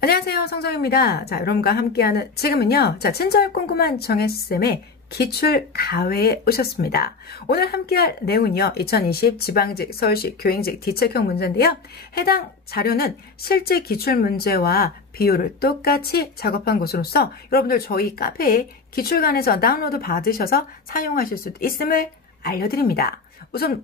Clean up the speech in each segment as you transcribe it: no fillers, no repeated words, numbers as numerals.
안녕하세요, 성정입니다. 자, 여러분과 함께하는 지금은요. 자, 친절 꼼꼼한 정혜쌤의 기출 가회에 오셨습니다. 오늘 함께할 내용은요. 2020 지방직 서울시 교행직 D체형 문제인데요. 해당 자료는 실제 기출 문제와 비율을 똑같이 작업한 것으로서 여러분들 저희 카페에 기출관에서 다운로드 받으셔서 사용하실 수 있음을 알려드립니다. 우선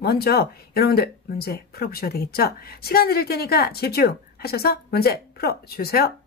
먼저 여러분들 문제 풀어보셔야 되겠죠? 시간 드릴 테니까 집중하셔서 문제 풀어주세요.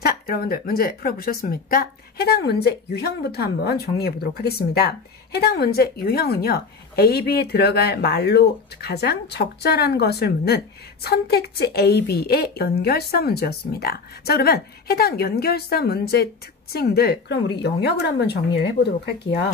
자, 여러분들 문제 풀어보셨습니까? 해당 문제 유형부터 한번 정리해 보도록 하겠습니다. 해당 문제 유형은요. A, B에 들어갈 말로 가장 적절한 것을 묻는 선택지 A, B의 연결사 문제였습니다. 자, 그러면 해당 연결사 문제 특징들, 그럼 우리 영역을 한번 정리를 해보도록 할게요.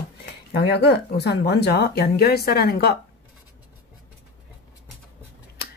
영역은 우선 먼저 연결사라는 것.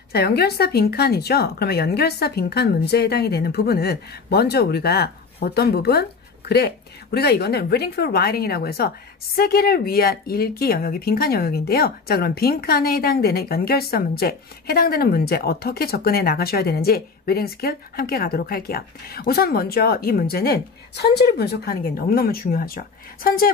자, 연결사 빈칸이죠. 그러면 연결사 빈칸 문제에 해당이 되는 부분은 먼저 우리가 어떤 부분? 그래, 우리가 이거는 reading for writing이라고 해서 쓰기를 위한 읽기 영역이 빈칸 영역인데요. 자, 그럼 빈칸에 해당되는 연결사 문제, 해당되는 문제 어떻게 접근해 나가셔야 되는지 reading 스킬 함께 가도록 할게요. 우선 먼저 이 문제는 선지를 분석하는 게 너무너무 중요하죠. 선지에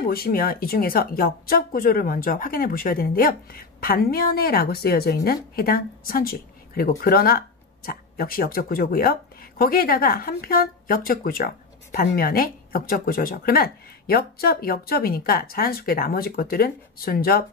보시면 이 중에서 역접 구조를 먼저 확인해 보셔야 되는데요. 반면에 라고 쓰여져 있는 해당 선지, 그리고 그러나, 자, 역시 역접 구조고요. 거기에다가 한편 역접 구조, 반면에 역접 구조죠. 그러면 역접이니까 자연스럽게 나머지 것들은 순접,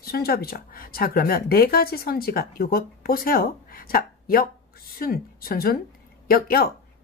순접이죠. 자, 그러면 네 가지 선지가 이거 보세요. 자, 순,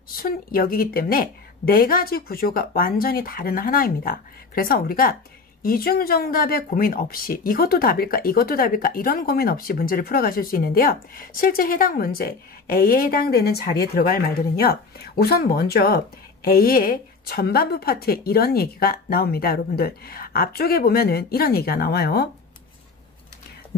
순이기 때문에 네 가지 구조가 완전히 다른 하나입니다. 그래서 우리가 이중정답의 고민 없이 이것도 답일까 이것도 답일까 이런 고민 없이 문제를 풀어가실 수 있는데요. 실제 해당 문제 A에 해당되는 자리에 들어갈 말들은요. 우선 먼저 A의 전반부 파트에 이런 얘기가 나옵니다. 여러분들 앞쪽에 보면은 이런 얘기가 나와요.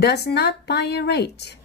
Does not violate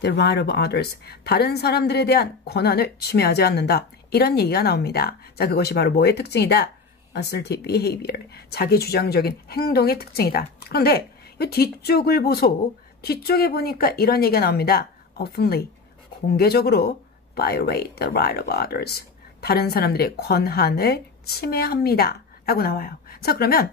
the right of others. 다른 사람들에 대한 권한을 침해하지 않는다. 이런 얘기가 나옵니다. 자, 그것이 바로 뭐의 특징이다? assertive behavior. 자기 주장적인 행동의 특징이다. 그런데 이 뒤쪽을 보소. 뒤쪽에 보니까 이런 얘기가 나옵니다. openly. 공개적으로 violate the right of others. 다른 사람들의 권한을 침해합니다. 라고 나와요. 자, 그러면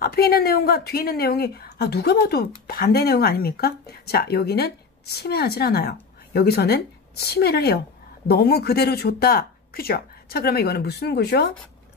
앞에 있는 내용과 뒤에 있는 내용이 누가 봐도 반대 내용 아닙니까? 자, 여기는 침해하질 않아요. 여기서는 침해를 해요. 너무 그대로 줬다. 그죠? 자, 그러면 이거는 무슨 구조?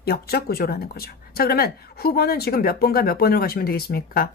역적 구조라는 거죠. 자, 그러면 후보는 지금 몇 번과 몇 번으로 가시면 되겠습니까?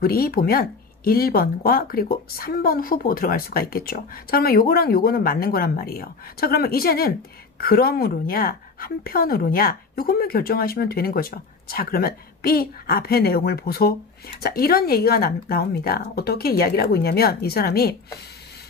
우리 보면 1번과 그리고 3번 후보 들어갈 수가 있겠죠. 자, 그러면 요거랑 요거는 맞는 거란 말이에요. 자, 그러면 이제는 그러므로냐 한편으로냐 요것만 결정하시면 되는 거죠. 자, 그러면 B 앞의 내용을 보소. 자, 이런 얘기가 나옵니다. 어떻게 이야기를 하고 있냐면 이 사람이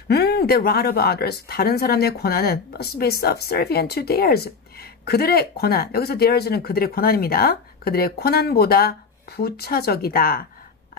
the right of others. 다른 사람의 권한은 must be subservient to theirs. 그들의 권한, 여기서 theirs는 그들의 권한입니다. 그들의 권한보다 부차적이다.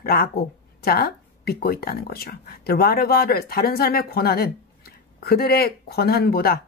라고, 자, 믿고 있다는 거죠. The right of others. 다른 사람의 권한은 그들의 권한보다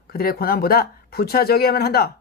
부차적이어야만 한다.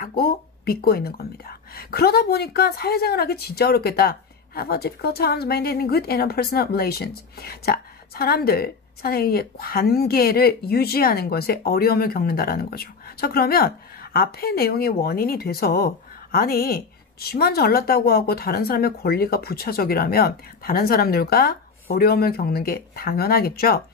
라고 믿고 있는 겁니다. 그러다 보니까 사회생활하기 진짜 어렵겠다. Have a difficult time maintaining good interpersonal relations. 자, 사람들 사이의 관계를 유지하는 것에 어려움을 겪는다라는 거죠. 자, 그러면 앞의 내용이 원인이 돼서 아니 쥐만 잘났다고 하고 다른 사람의 권리가 부차적이라면 다른 사람들과 어려움을 겪는 게 당연하겠죠.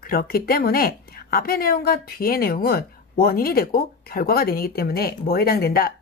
그렇기 때문에 앞의 내용과 뒤의 내용은 원인이 되고 결과가 되기 때문에 뭐에 해당된다?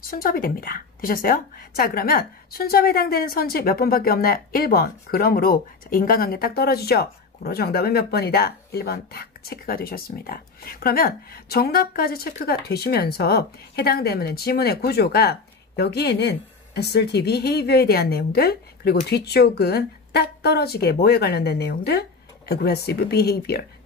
순접이 됩니다. 되셨어요? 자, 그러면 순접에 해당되는 선지 몇 번밖에 없나요? 1번. 그러므로 인과관계 딱 떨어지죠? 그럼 정답은 몇 번이다? 1번 딱 체크가 되셨습니다. 그러면 정답까지 체크가 되시면서 해당되는 지문의 구조가 여기에는 assertive behavior에 대한 내용들 그리고 뒤쪽은 딱 떨어지게 뭐에 관련된 내용들? aggressive behavior,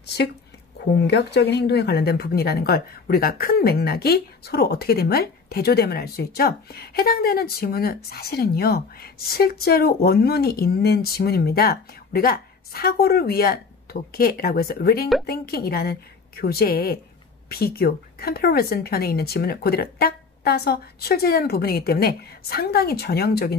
즉 공격적인 행동에 관련된 부분이라는 걸 우리가 큰 맥락이 서로 어떻게 됨을 대조됨을 알 수 있죠. 해당되는 지문은 사실은요. 실제로 원문이 있는 지문입니다. 우리가 사고를 위한 독해라고 해서 reading, thinking이라는 교재의 비교, comparison 편에 있는 지문을 그대로 딱 따서 출제된 부분이기 때문에 상당히 전형적인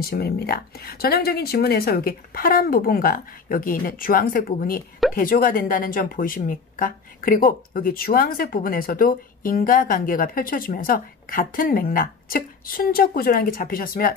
지문입니다. 전형적인 지문에서 여기 파란 부분과 여기 있는 주황색 부분이 대조가 된다는 점 보이십니까? 그리고 여기 주황색 부분에서도 인과관계가 펼쳐지면서 같은 맥락, 즉 순적 구조라는 게 잡히셨으면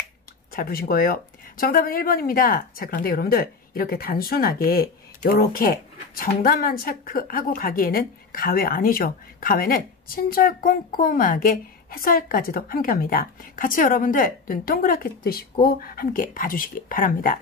잘 보신 거예요. 정답은 1번입니다. 자, 그런데 여러분들 이렇게 단순하게 이렇게 정답만 체크하고 가기에는 가외 아니죠. 가외는 친절 꼼꼼하게 해설까지도 함께합니다. 같이 여러분들 눈 동그랗게 뜨시고 함께 봐주시기 바랍니다.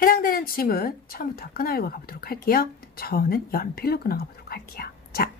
해당되는 지문 처음부터 끊어읽어 가보도록 할게요. 저는 연필로 끊어 가보도록 할게요. 자,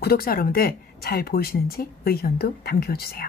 구독자 여러분들 잘 보이시는지 의견도 남겨주세요.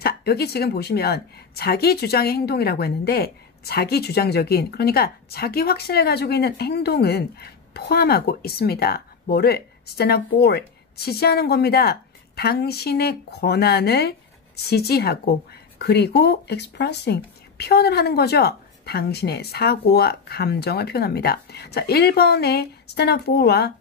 자, 여기 지금 보시면 자기 주장의 행동이라고 했는데 자기 주장적인, 그러니까 자기 확신을 가지고 있는 행동은 포함하고 있습니다. 뭐를? stand up for, 지지하는 겁니다. 당신의 권한을 지지하고 그리고 expressing, 표현을 하는 거죠. 당신의 사고와 감정을 표현합니다. 자, 1번의 stand up for와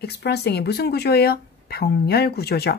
expressing이 무슨 구조예요? 병렬 구조죠.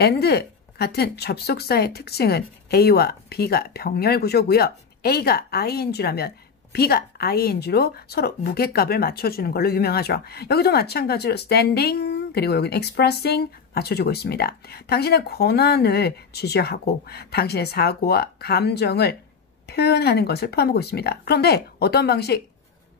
and 같은 접속사의 특징은 A와 B가 병렬 구조고요. A가 ing라면 B가 ing로 서로 무게값을 맞춰주는 걸로 유명하죠. 여기도 마찬가지로 standing 그리고 여기는 expressing 맞춰주고 있습니다. 당신의 권한을 지지하고 당신의 사고와 감정을 표현하는 것을 포함하고 있습니다. 그런데 어떤 방식?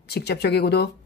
직접적이고도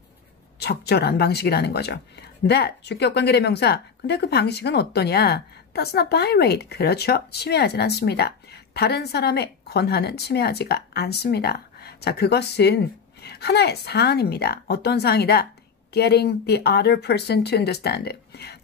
적절한 방식이라는 거죠. That 주격관계대명사. 근데 그 방식은 어떠냐? Does not violate. 그렇죠. 침해하진 않습니다. 다른 사람의 권한은 침해하지가 않습니다. 자, 그것은 하나의 사안입니다. 어떤 사항이다? Getting the other person to understand.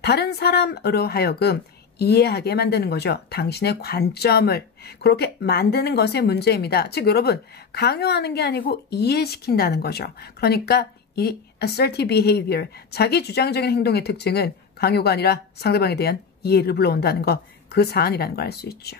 다른 사람으로 하여금 이해하게 만드는 거죠. 당신의 관점을 그렇게 만드는 것의 문제입니다. 즉 여러분 강요하는 게 아니고 이해시킨다는 거죠. 그러니까 이 assertive behavior, 자기 주장적인 행동의 특징은 강요가 아니라 상대방에 대한 이해를 불러온다는 거, 그 사안이라는 걸 알 수 있죠.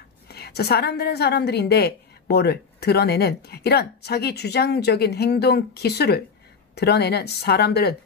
자, 사람들은 사람들인데 뭐를 드러내는 이런 자기 주장적인 행동 기술을 드러내는 사람들은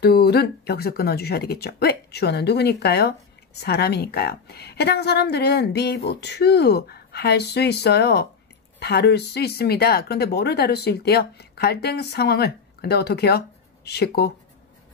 뚜둔 여기서 끊어주셔야 되겠죠. 왜? 주어는 누구니까요? 사람이니까요. 해당 사람들은 be able to 할 수 있어요. 다룰 수 있습니다. 그런데 뭐를 다룰 수 있대요? 갈등 상황을 근데 어떻게 해요? 쉽고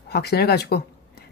확신을 가지고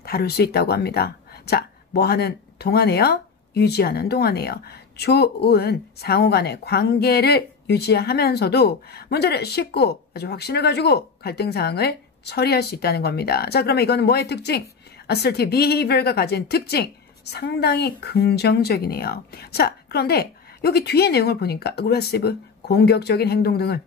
다룰 수 있다고 합니다. 자, 뭐 하는 동안에요? 유지하는 동안에요. 좋은 상호 간의 관계를 유지하면서도 문제를 쉽고 아주 확신을 가지고 갈등 상황을 처리할 수 있다는 겁니다. 자, 그러면 이거는 뭐의 특징? assertive behavior가 가진 특징. 상당히 긍정적이네요. 자, 그런데 여기 뒤에 내용을 보니까 aggressive, 공격적인 행동 등을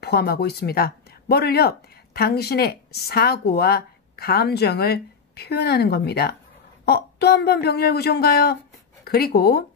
포함하고 있습니다. 뭐를요? 당신의 사고와 감정을 표현하는 겁니다. 또 한 번 병렬 구조인가요? 그리고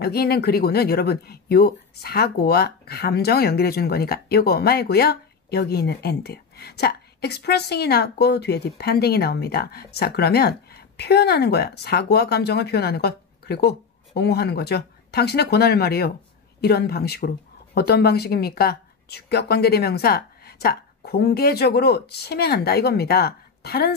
여기 있는 그리고는 여러분 요 사고와 감정을 연결해 주는 거니까 요거 말고요. 여기 있는 and. 자, expressing이 나왔고 뒤에 depending이 나옵니다. 자, 그러면 표현하는 거야. 사고와 감정을 표현하는 것. 그리고 옹호하는 거죠. 당신의 권한을 말이에요. 이런 방식으로. 어떤 방식입니까? 주격관계대명사. 자, 공개적으로 침해한다 이겁니다. 다른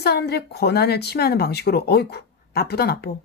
사람들의 권한을 침해하는 방식으로. 어이구, 나쁘다 나빠.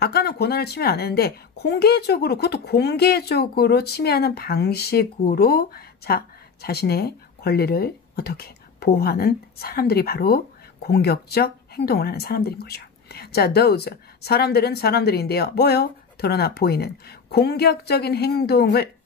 아까는 권한을 침해 안 했는데 공개적으로, 그것도 공개적으로 침해하는 방식으로 자, 자신의 권리를 어떻게 보호하는 사람들이 바로 공격적 행동을 하는 사람들인 거죠. 자, those 사람들은 사람들인데요. 뭐요? 드러나 보이는 공격적인 행동을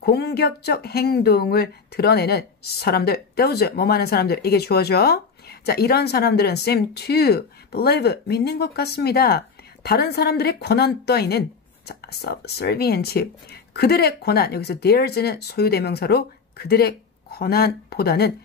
공격적 행동을 드러내는 사람들, those 뭐 많은 사람들, 이게 주어져. 자, 이런 사람들은 seem to believe 믿는 것 같습니다. 다른 사람들의 권한 따위는 자, subservient 그들의 권한, 여기서 theirs는 소유대명사로 그들의 권한보다는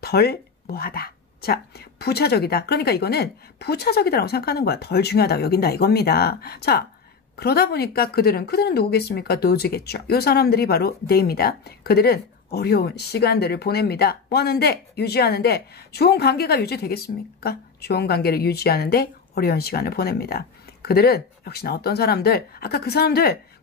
덜 뭐하다. 자, 부차적이다. 그러니까 이거는 부차적이다라고 생각하는 거야. 덜 중요하다고 여긴다 이겁니다. 자, 그러다 보니까 그들은 누구겠습니까? those겠죠. 이 사람들이 바로 they입니다. 그들은 어려운 시간들을 보냅니다. 뭐 하는데? 유지하는데 좋은 관계가 유지되겠습니까? 좋은 관계를 유지하는데 어려운 시간을 보냅니다. 그들은 역시나 어떤 사람들, 아까 그 사람들,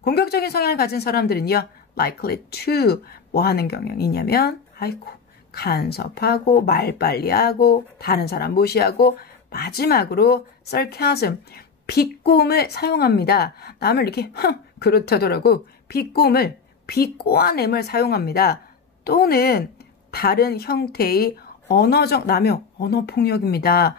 공격적인 성향을 가진 사람들은요, likely to 뭐 하는 경향이 있냐면, 아이고, 간섭하고, 말 빨리 하고, 다른 사람 무시하고, 마지막으로 sarcasm, 비꼬음을 사용합니다. 남을 이렇게 그렇다더라고. 비꼬음을, 비꼬아냄을 사용합니다. 또는 다른 형태의 언어적 남용, 언어폭력입니다.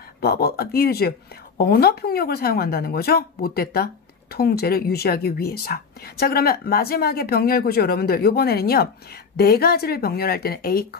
verbal abuse, 언어폭력을 사용한다는 거죠. 못됐다. 통제를 유지하기 위해서. 자, 그러면 마지막에 병렬 구조 여러분들 이번에는요. 네 가지를 병렬할 때는 A,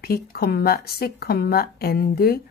B, C, and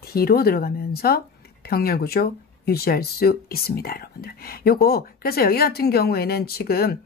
D로 들어가면서 병렬 구조 유지할 수 있습니다. 여러분들. 요거 그래서 여기 같은 경우에는 지금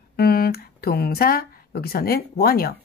동사 여기서는 원형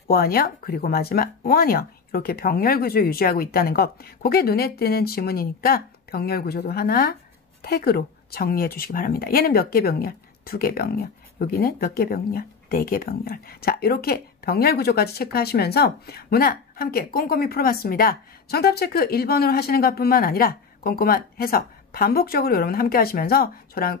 그리고 마지막 원형 이렇게 병렬 구조 유지하고 있다는 것. 그게 눈에 띄는 지문이니까 병렬 구조도 하나 태그로 정리해 주시기 바랍니다. 얘는 몇 개 병렬? 2개 병렬. 여기는 몇 개 병렬? 4개 병렬. 자, 이렇게 병렬 구조까지 체크하시면서 문화 함께 꼼꼼히 풀어봤습니다. 정답 체크 1번으로 하시는 것뿐만 아니라 꼼꼼한 해석 반복적으로 여러분 함께 하시면서 저랑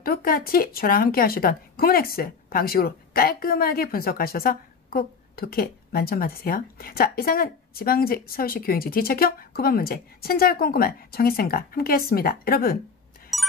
함께 하시던 구문X 방식으로 깔끔하게 분석하셔서 꼭 독해 만점 받으세요. 자, 이상은 지방직 서울시 교행지 D체형 9번 문제 친절 꼼꼼한 정혜쌤과 함께 했습니다. 여러분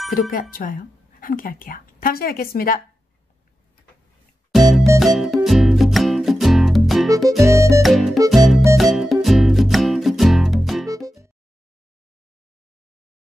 구독과 좋아요 함께 할게요. 다음 시간에 뵙겠습니다.